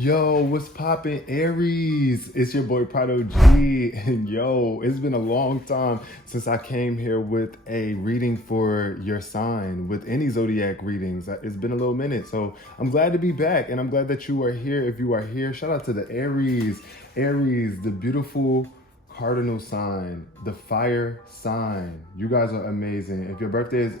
Yo, what's poppin', Aries? It's your boy Prado G. And yo, it's been a long time since I came here with a reading for your sign, with any zodiac readings. It's been a little minute, so I'm glad to be back, and I'm glad that you are here. If you are here, shout out to the Aries. Aries, the beautiful cardinal sign, the fire sign. You guys are amazing. If your birthday is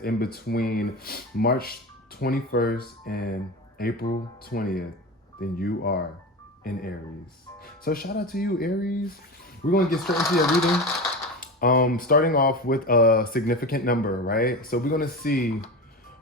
in between March 21st and April 20th, then you are in Aries. So shout out to you, Aries. We're gonna get straight into your reading. Starting off with a significant number, right? So we're gonna see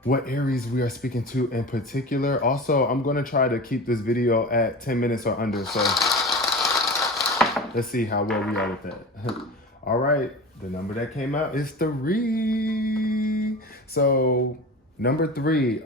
what Aries we are speaking to in particular. Also, I'm gonna try to keep this video at 10 minutes or under. So let's see how well we are with that. All right, the number that came out is 3. So number 3,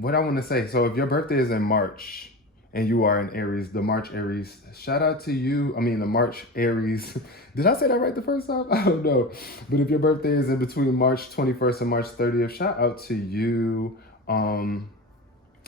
what I wanna say, so if your birthday is in March, and you are in Aries, the March Aries, shout out to you. The March Aries. Did I say that right the first time? I don't know. But if your birthday is in between March 21st and March 30th, shout out to you.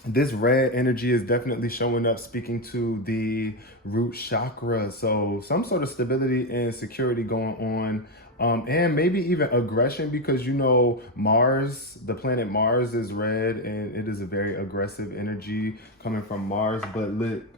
This red energy is definitely showing up, speaking to the root chakra. So some sort of stability and security going on. And maybe even aggression, because you know Mars, the planet Mars is red, and it is a very aggressive energy coming from Mars. But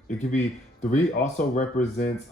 it could be 3 also represents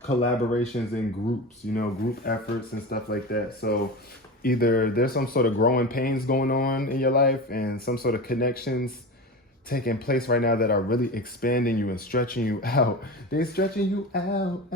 collaborations in groups, group efforts and stuff like that. So either there's some sort of growing pains going on in your life and some sort of connections taking place right now that are really expanding you and stretching you out. They're stretching you out,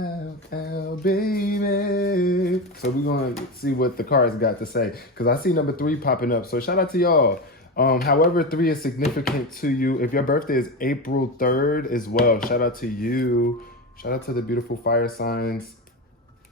baby. So we're going to see what the cards got to say, because I see number 3 popping up. So shout out to y'all. However, 3 is significant to you. If your birthday is April 3rd as well, shout out to you. Shout out to the beautiful fire signs,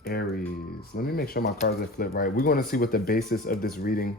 Aries. Let me make sure my cards are flipped right. We're going to see what the basis of this reading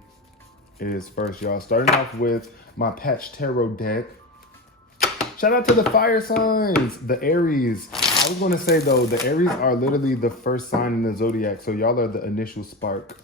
is first, y'all. Starting off with my patch tarot deck. Shout out to the fire signs, the Aries. I was going to say, though, the Aries are literally the first sign in the zodiac. So y'all are the initial spark.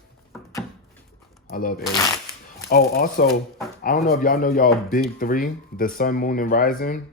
I love Aries. Oh, also, I don't know if y'all know y'all big 3, the sun, moon, and rising.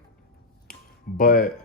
But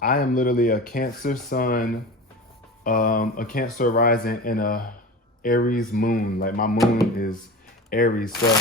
I am literally a Cancer sun, a Cancer rising, and a Aries moon. Like, my moon is Aries. So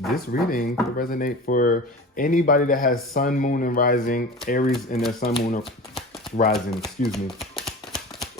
this reading could resonate for anybody that has sun, moon, and rising, Aries in their sun, moon, or rising, excuse me.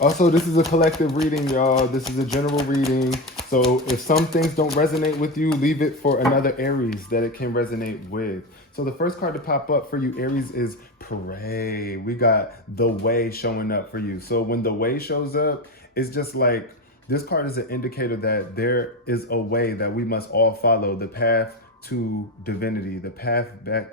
Also, this is a collective reading, y'all. This is a general reading. So if some things don't resonate with you, leave it for another Aries that it can resonate with. So the first card to pop up for you, Aries, is Pray. We got the way showing up for you. So when the way shows up, it's just like, this card is an indicator that there is a way that we must all follow, the path to divinity, the path back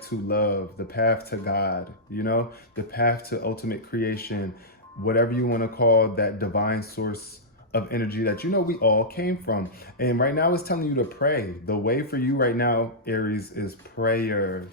to love, the path to God, the path to ultimate creation, whatever you want to call that divine source of energy that we all came from. And right now it's telling you to pray. The way for you right now, Aries, is prayer.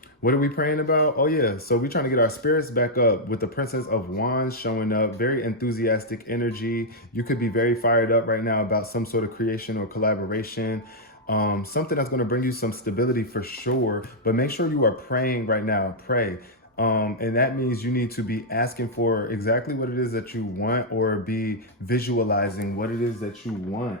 What are we praying about? Oh yeah, so we're trying to get our spirits back up with the Princess of Wands showing up. Very enthusiastic energy. You could be very fired up right now about some sort of creation or collaboration. Something that's going to bring you some stability for sure. But make sure you are praying right now. Pray. And that means you need to be asking for exactly what it is that you want, or be visualizing what it is that you want,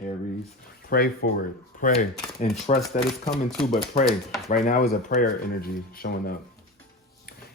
Aries. Pray for it. Pray and trust that it's coming too, but pray. Right now is a prayer energy showing up.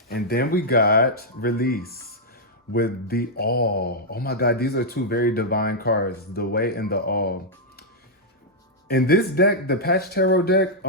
And then we got Release with the All. Oh my God, these are 2 very divine cards, the Way and the All. In this deck, the Patch Tarot deck,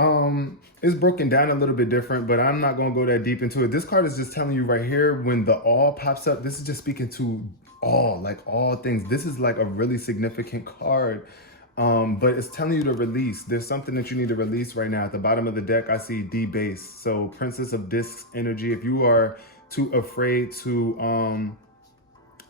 is broken down a little bit different, but I'm not going to go that deep into it. This card is just telling you right here, when the All pops up, this is just speaking to all, like all things. This is like a really significant card, but it's telling you to release. There's something that you need to release right now. At the bottom of the deck, I see D-Base. So Princess of Discs energy. If you are too afraid to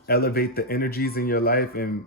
elevate the energies in your life and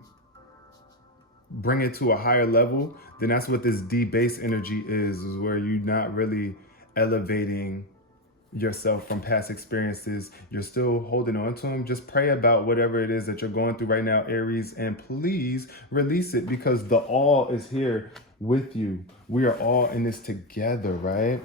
bring it to a higher level, then that's what this D-base energy is where you're not really elevating yourself from past experiences. You're still holding on to them. Just pray about whatever it is that you're going through right now, Aries, and please release it, because the All is here with you. We are all in this together, right?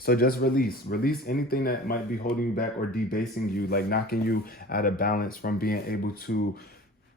So just release anything that might be holding you back or debasing you, like knocking you out of balance from being able to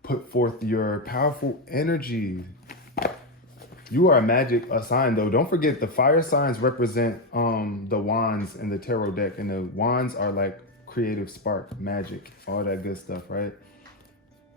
put forth your powerful energy. You are a sign though. Don't forget the fire signs represent the wands in the tarot deck, and the wands are like creative spark, magic, all that good stuff, right?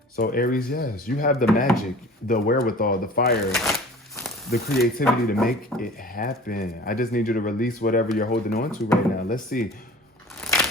So Aries, yes, you have the magic, the wherewithal, the fire, the creativity to make it happen. I just need you to release whatever you're holding on to right now. Let's see.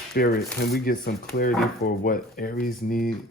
Spirit, can we get some clarity for what Aries needs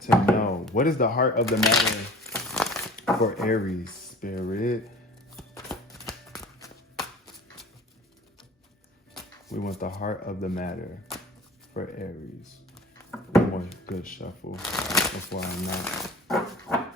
to know? What is the heart of the matter for Aries, Spirit? We want the heart of the matter for Aries. One more good shuffle before I knock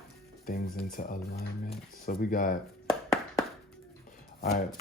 things into alignment. So we got, all right,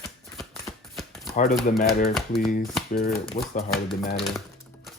heart of the matter, please, Spirit. What's the heart of the matter?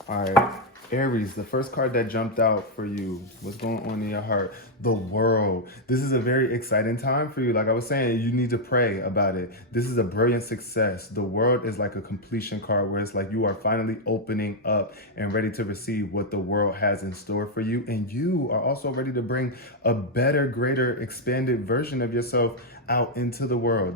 All right, Aries, the first card that jumped out for you. What's going on in your heart? The world. This is a very exciting time for you. Like I was saying, you need to pray about it. This is a brilliant success. The world is like a completion card where it's like you are finally opening up and ready to receive what the world has in store for you. And you are also ready to bring a better, greater, expanded version of yourself out into the world.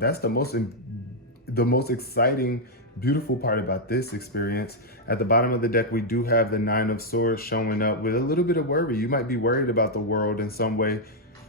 That's the most exciting, beautiful part about this experience. At the bottom of the deck, we do have the Nine of Swords showing up with a little bit of worry. You might be worried about the world in some way.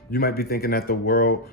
You might be thinking that the world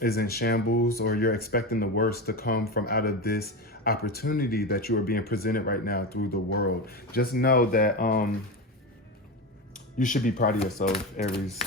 is in shambles, or you're expecting the worst to come from out of this opportunity that you are being presented right now through the world. Just know that you should be proud of yourself, Aries.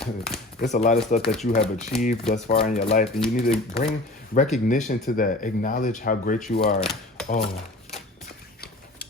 There's a lot of stuff that you have achieved thus far in your life, and you need to bring recognition to that. Acknowledge how great you are. Oh.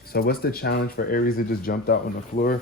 So what's the challenge for Aries that just jumped out on the floor?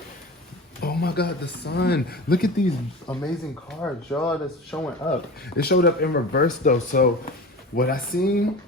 Oh my God, the sun. Look at these amazing cards, y'all, that's showing up. It showed up in reverse though. So what I seen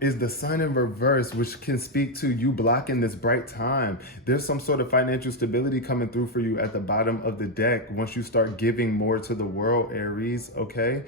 is the sun in reverse, which can speak to you blocking this bright time. There's some sort of financial stability coming through for you at the bottom of the deck once you start giving more to the world, Aries, okay?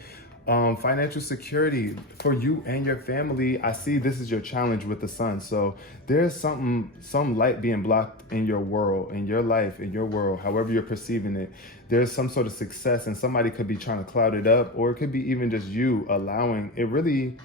Financial security for you and your family. I see this is your challenge with the sun. So there's some light being blocked in your world, in your life, in your world, however you're perceiving it. There's some sort of success, and somebody could be trying to cloud it up, or it could be even just you allowing it. Really,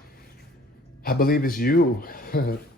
I believe it's you.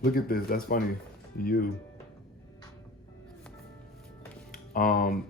Look at this. That's funny. You.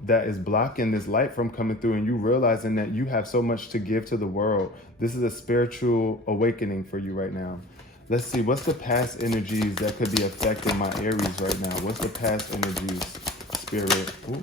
That is blocking this light from coming through, and you realizing that you have so much to give to the world. This is a spiritual awakening for you right now. Let's see, what's the past energies that could be affecting my Aries right now? What's the past energies, Spirit? Ooh,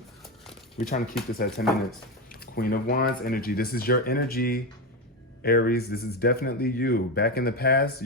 we're trying to keep this at 10 minutes. Queen of Wands energy. This is your energy, Aries. This is definitely you. Back in the past,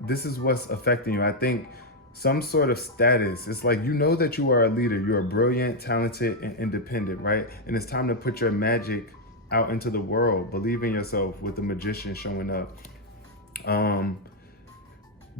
this is what's affecting you. I think some sort of status. It's like, you know that you are a leader. You're brilliant, talented, and independent, right? And it's time to put your magic out into the world. Believe in yourself with the magician showing up.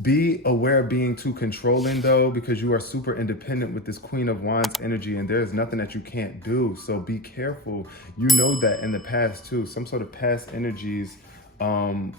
Be aware of being too controlling though, because you are super independent with this Queen of Wands energy, and there's nothing that you can't do. So be careful. You know that in the past too, some sort of past energies of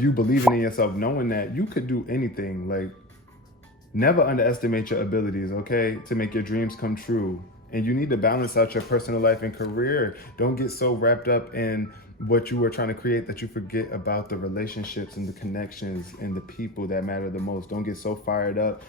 you believing in yourself, knowing that you could do anything. Like, never underestimate your abilities, okay, to make your dreams come true. And you need to balance out your personal life and career. Don't get so wrapped up in what you were trying to create that you forget about the relationships and the connections and the people that matter the most. Don't get so fired up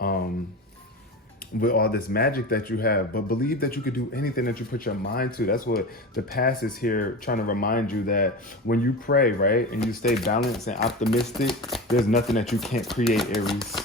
with all this magic that you have, but believe that you could do anything that you put your mind to. That's what the past is here trying to remind you, that when you pray, right, and you stay balanced and optimistic, there's nothing that you can't create, Aries.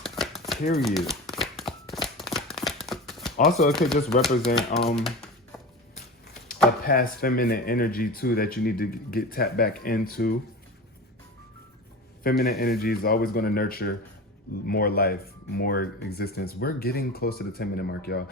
Period. Also, it could just represent a past feminine energy too that you need to get tapped back into. Feminine energy is always going to nurture more life, more existence. We're getting close to the 10-minute mark, y'all.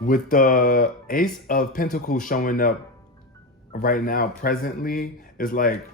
With the Ace of Pentacles showing up right now, presently, is like,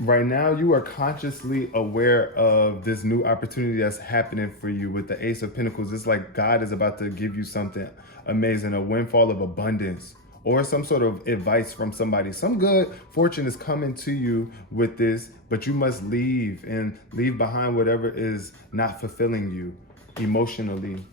right now, you are consciously aware of this new opportunity that's happening for you with the Ace of Pentacles. It's like God is about to give you something amazing, a windfall of abundance or some sort of advice from somebody. Some good fortune is coming to you with this, but you must leave and leave behind whatever is not fulfilling you emotionally.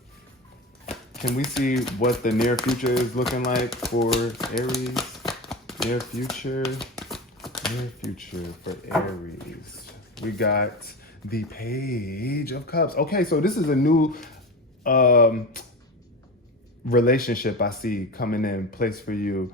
Can we see what the near future is looking like for Aries? Near future for Aries. We got the Page of Cups. Okay, so this is a new relationship I see coming in place for you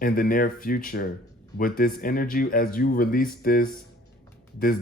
in the near future. With this energy, as you release this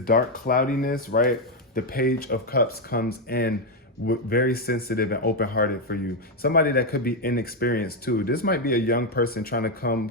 dark cloudiness, right? The Page of Cups comes in very sensitive and open-hearted for you. Somebody that could be inexperienced too. This might be a young person trying to come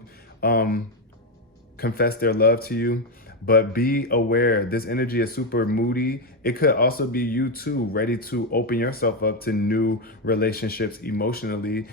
confess their love to you, but be aware, this energy is super moody. It could also be you too, ready to open yourself up to new relationships emotionally,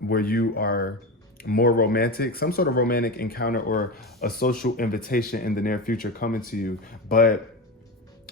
where you are more romantic, some sort of romantic encounter or a social invitation in the near future coming to you. But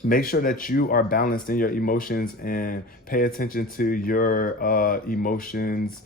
make sure that you are balanced in your emotions and pay attention to your emotions,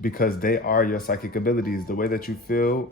because they are your psychic abilities. The way that you feel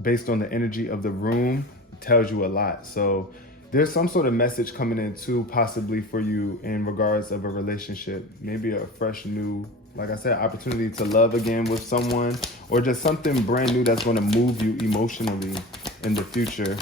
based on the energy of the room tells you a lot. So there's some sort of message coming in too, possibly for you in regards of a relationship, maybe a fresh new, like I said, opportunity to love again with someone, or just something brand new that's going to move you emotionally in the future.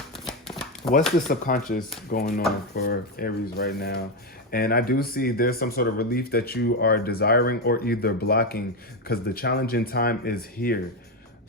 What's the subconscious going on for Aries right now? And I do see there's some sort of relief that you are desiring or either blocking, because the challenging time is here.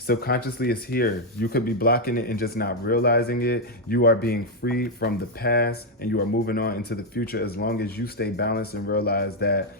Subconsciously is here. You could be blocking it and just not realizing it. You are being free from the past and you are moving on into the future, as long as you stay balanced and realize that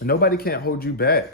nobody can't hold you back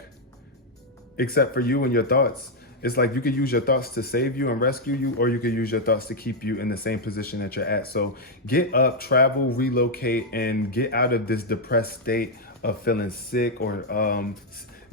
except for you and your thoughts. It's like you could use your thoughts to save you and rescue you, or you could use your thoughts to keep you in the same position that you're at. So get up, travel, relocate, and get out of this depressed state of feeling sick, or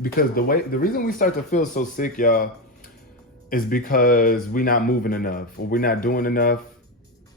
because the reason we start to feel so sick, y'all, is because we're not moving enough, or we're not doing enough.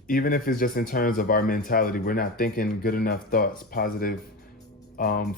Even if it's just in terms of our mentality, we're not thinking good enough thoughts, positive,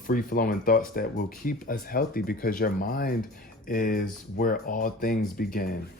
free-flowing thoughts that will keep us healthy, because your mind is where all things begin.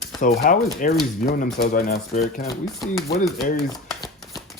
So how is Aries viewing themselves right now, Spirit? Can we see what is Aries'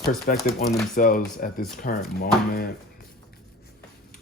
perspective on themselves at this current moment?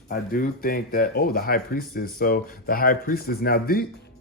I do think that, the High Priestess. So the High Priestess, now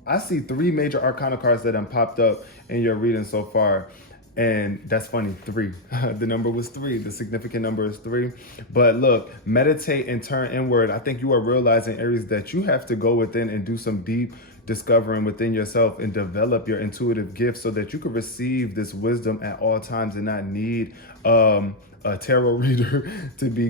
I see 3 major arcana cards that have popped up in your reading so far. And that's funny, 3. The number was 3. The significant number is 3. But look, meditate and turn inward. I think you are realizing, Aries, that you have to go within and do some deep discovering within yourself and develop your intuitive gifts, so that you can receive this wisdom at all times and not need a tarot reader to be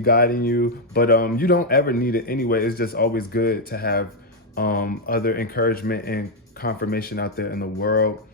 guiding you. But you don't ever need it anyway. It's just always good to have other encouragement and confirmation out there in the world.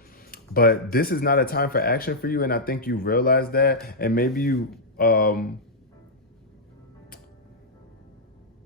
But this is not a time for action for you, and I think you realize that. And maybe you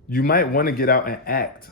might want to get out and act.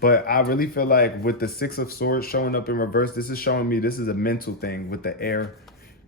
But I really feel like with the 6 of Swords showing up in reverse, this is showing me this is a mental thing with the air.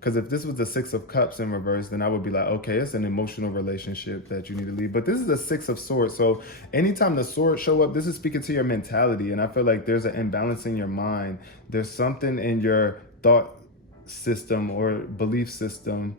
Because if this was the 6 of Cups in reverse, then I would be like, okay, it's an emotional relationship that you need to leave. But this is the 6 of Swords. So anytime the swords show up, this is speaking to your mentality. And I feel like there's an imbalance in your mind. There's something in your thought system or belief system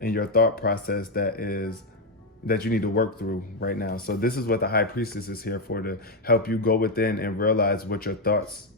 in your thought process that you need to work through right now. So this is what the High Priestess is here for, to help you go within and realize what your thoughts,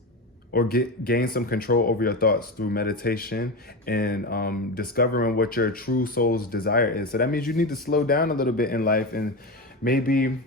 or gain some control over your thoughts through meditation and discovering what your true soul's desire is. So that means you need to slow down a little bit in life and maybe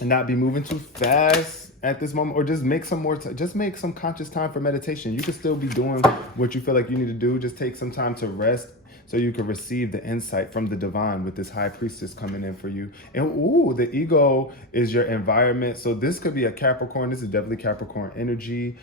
not be moving too fast at this moment, or just make some just make some conscious time for meditation. You can still be doing what you feel like you need to do. Just take some time to rest, so you can receive the insight from the divine with this High Priestess coming in for you. And the ego is your environment. So this could be a Capricorn. This is definitely Capricorn energy.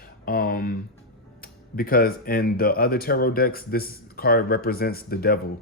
Because in the other tarot decks, this card represents the devil.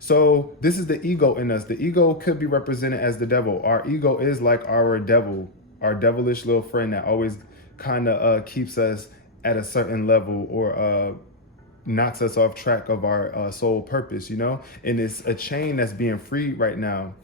So this is the ego in us. The ego could be represented as the devil. Our ego is like our devil, our devilish little friend that always kind of keeps us at a certain level, or knocks us off track of our soul purpose, And it's a chain that's being freed right now.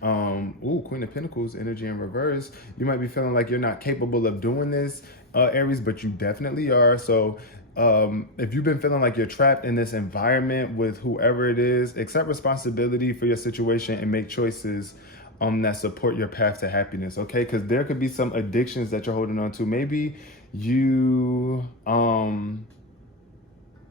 Queen of Pentacles energy in reverse. You might be feeling like you're not capable of doing this, Aries, but you definitely are. So if you've been feeling like you're trapped in this environment with whoever it is, accept responsibility for your situation and make choices that support your path to happiness, okay? Because there could be some addictions that you're holding on to. Maybe you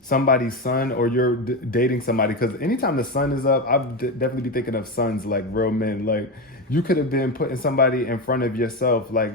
somebody's son, or you're dating somebody, because anytime the sun is up, I'll definitely be thinking of sons, like real men. Like, you could have been putting somebody in front of yourself, like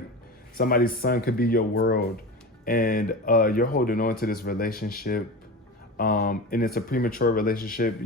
somebody's son could be your world, and you're holding on to this relationship, and it's a premature relationship.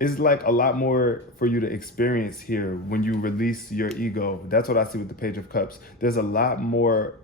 It's like a lot more for you to experience here when you release your ego. That's what I see with the Page of Cups. There's a lot more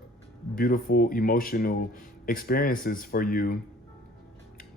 beautiful emotional experiences for you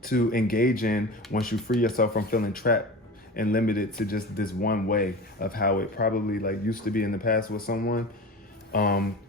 to engage in once you free yourself from feeling trapped and limited to just this one way of how it probably like used to be in the past with someone.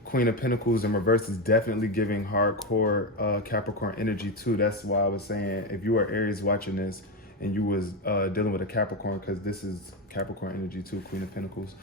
Queen of Pentacles in reverse is definitely giving hardcore Capricorn energy too. That's why I was saying, if you are Aries watching this and you was dealing with a Capricorn, because this is Capricorn energy too, Queen of Pentacles,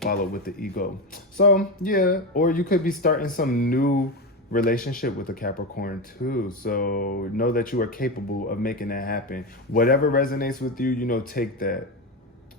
followed with the ego. So yeah, or you could be starting some new relationship with a Capricorn too. So know that you are capable of making that happen. Whatever resonates with you, you know, take that.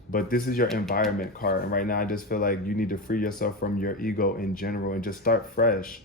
But this is your environment card. And right now I just feel like you need to free yourself from your ego in general and just start fresh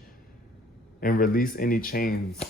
and release any chains.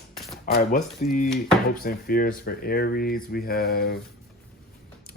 All right, what's the hopes and fears for Aries? We have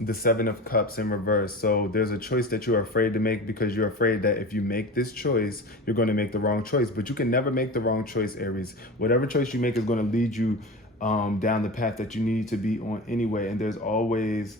the Seven of Cups in reverse. So there's a choice that you're afraid to make because you're afraid that if you make this choice, you're going to make the wrong choice. But you can never make the wrong choice, Aries. Whatever choice you make is going to lead you down the path that you need to be on anyway. And there's always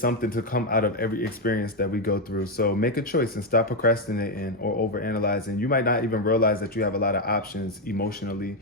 something to come out of every experience that we go through. So make a choice and stop procrastinating or overanalyzing. You might not even realize that you have a lot of options emotionally.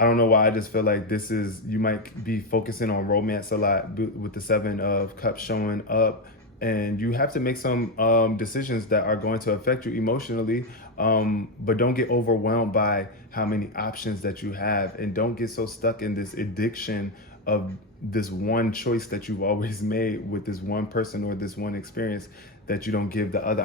I don't know why, I just feel like you might be focusing on romance a lot with the Seven of Cups showing up, and you have to make some decisions that are going to affect you emotionally, but don't get overwhelmed by how many options that you have, and don't get so stuck in this addiction of this one choice that you've always made with this one person or this one experience that you don't give the other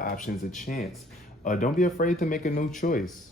options a chance. Don't be afraid to make a new choice,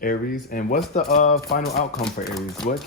Aries. And what's the final outcome for Aries? What's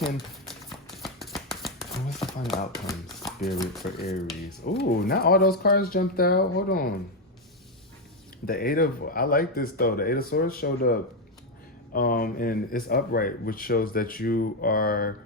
the final outcome, Spirit, for Aries? Ooh, not all those cards jumped out. Hold on. I like this though. The Eight of Swords showed up, and it's upright, which shows that you are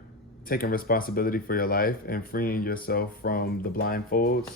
taking responsibility for your life and freeing yourself from the blindfolds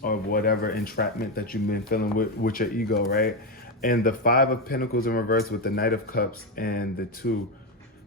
or whatever entrapment that you've been feeling with your ego, right? And the Five of Pentacles in reverse with the Knight of Cups and the Two.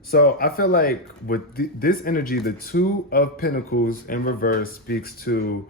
So I feel like with this energy, the Two of Pentacles in reverse speaks to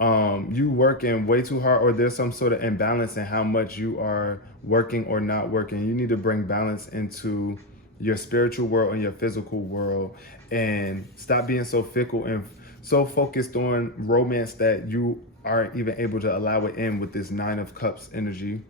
you working way too hard, or there's some sort of imbalance in how much you are working or not working. You need to bring balance into your spiritual world and your physical world, and stop being so fickle and so focused on romance that you aren't even able to allow it in with this Nine of Cups energy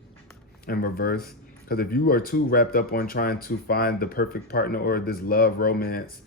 in reverse. Because if you are too wrapped up on trying to find the perfect partner or this love romance,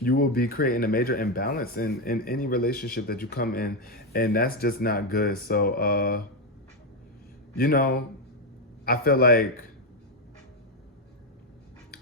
you will be creating a major imbalance in any relationship that you come in, and that's just not good. So I feel like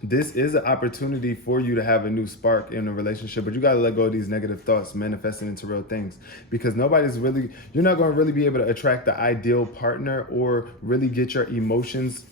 this is an opportunity for you to have a new spark in a relationship, but you got to let go of these negative thoughts manifesting into real things, because you're not going to really be able to attract the ideal partner or really get your emotions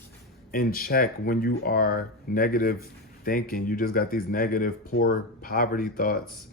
in check when you are negative thinking. You just got these negative, poor, poverty thoughts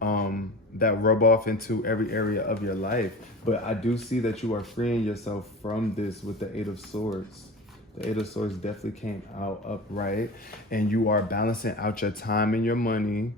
that rub off into every area of your life. But I do see that you are freeing yourself from this with the Eight of Swords. The Eight of Swords definitely came out upright, and you are balancing out your time and your money.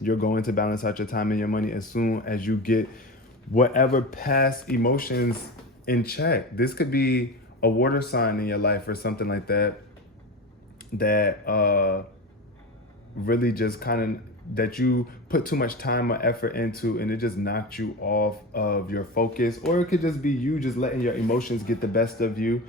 You're going to balance out your time and your money as soon as you get whatever past emotions in check. This could be a water sign in your life or something like that, that really just that you put too much time or effort into, and it just knocked you off of your focus. Or it could just be you just letting your emotions get the best of you.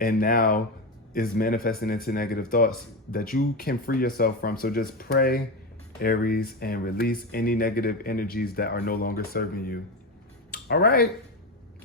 and now is manifesting into negative thoughts that you can free yourself from. So just pray, Aries, and release any negative energies that are no longer serving you. All right.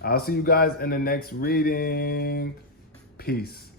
I'll see you guys in the next reading. Peace.